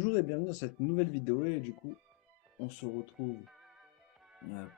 Bonjour et bienvenue dans cette nouvelle vidéo et du coup on se retrouve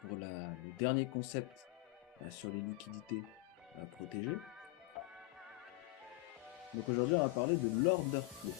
pour le dernier concept sur les liquidités protégées. Donc aujourd'hui on va parler de l'order flow.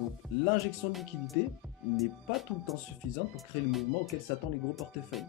Donc l'injection de liquidité n'est pas tout le temps suffisante pour créer le mouvement auquel s'attendent les gros portefeuilles.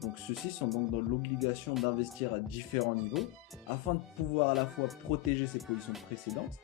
Donc ceux-ci sont donc dans l'obligation d'investir à différents niveaux afin de pouvoir à la fois protéger ses positions précédentes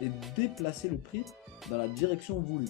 et déplacer le prix dans la direction voulue.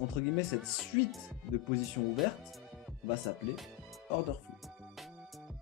Entre guillemets, cette suite de positions ouvertes va s'appeler order flow.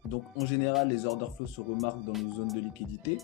Donc en général, les order flows se remarquent dans nos zones de liquidité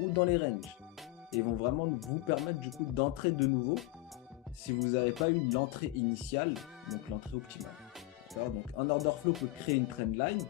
ou dans les ranges et vont vraiment vous permettre du coup d'entrer de nouveau si vous n'avez pas eu l'entrée initiale, donc l'entrée optimale. Donc un order flow peut créer une trend line,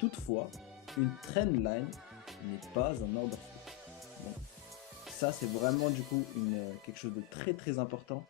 toutefois une trend line n'est pas un order flow. Donc, ça c'est vraiment du coup quelque chose de très très important.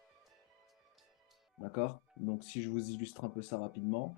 D'accord? Donc si je vous illustre un peu ça rapidement,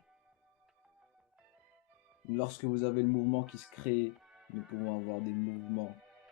lorsque vous avez le mouvement qui se crée, nous pouvons avoir des mouvements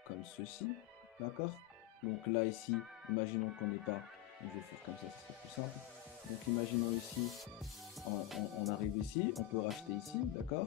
comme ceci. D'accord? Donc là ici, imaginons qu'on n'est pas, je vais faire comme ça serait plus simple. Donc imaginons ici, on arrive ici, on peut racheter ici, d'accord?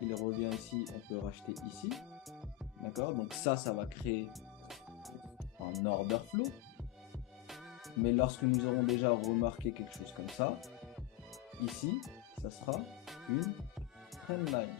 Il revient ici, on peut racheter ici, d'accord? Donc ça va créer un order flow. Mais lorsque nous aurons déjà remarqué quelque chose comme ça, ici, ça sera une trend line.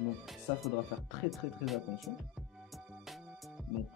Donc ça, faudra faire très attention. Donc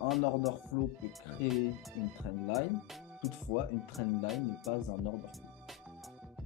un order flow peut créer une trend line. Toutefois, une trend line n'est pas un order flow.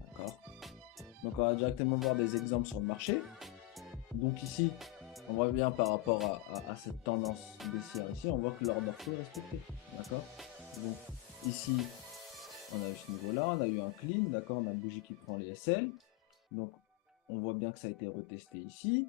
D'accord? Donc on va directement voir des exemples sur le marché. Donc ici, on voit bien par rapport à cette tendance baissière ici, on voit que l'order flow est respecté. D'accord? Donc ici, on a eu ce niveau-là, on a eu un clean, d'accord? On a une bougie qui prend les SL. Donc on voit bien que ça a été retesté ici.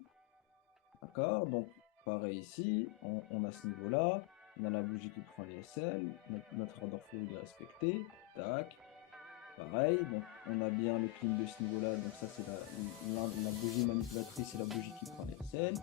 D'accord? Donc pareil ici, on a ce niveau-là, on a la bougie qui prend les SL, notre order flow est respecté. Tac. Pareil, donc on a bien le clean de ce niveau-là, donc ça c'est la bougie manipulatrice et la bougie qui prend les SL.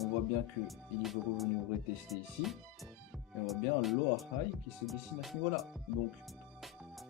On voit bien qu'il est revenu retester ici. Et on voit bien un lower high qui se dessine à ce niveau-là. Donc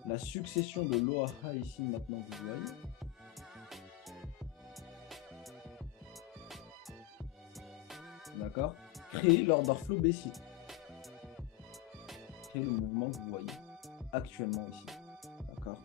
la succession de lower high ici maintenant que vous voyez. D'accord? Créer l'order flow baissier. Créer le mouvement que vous voyez actuellement ici. D'accord?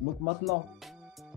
Donc maintenant,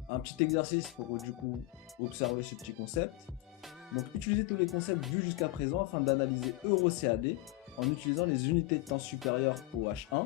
un petit exercice pour du coup observer ce petit concept. Donc utilisez tous les concepts vus jusqu'à présent afin d'analyser EURO-CAD en utilisant les unités de temps supérieures au H1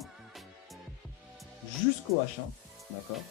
jusqu'au H1. D'accord?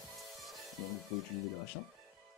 Donc vous pouvez utiliser le H1.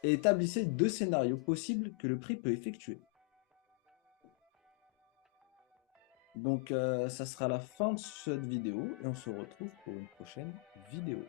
Et établissez deux scénarios possibles que le prix peut effectuer. Donc ça sera la fin de cette vidéo et on se retrouve pour une prochaine vidéo.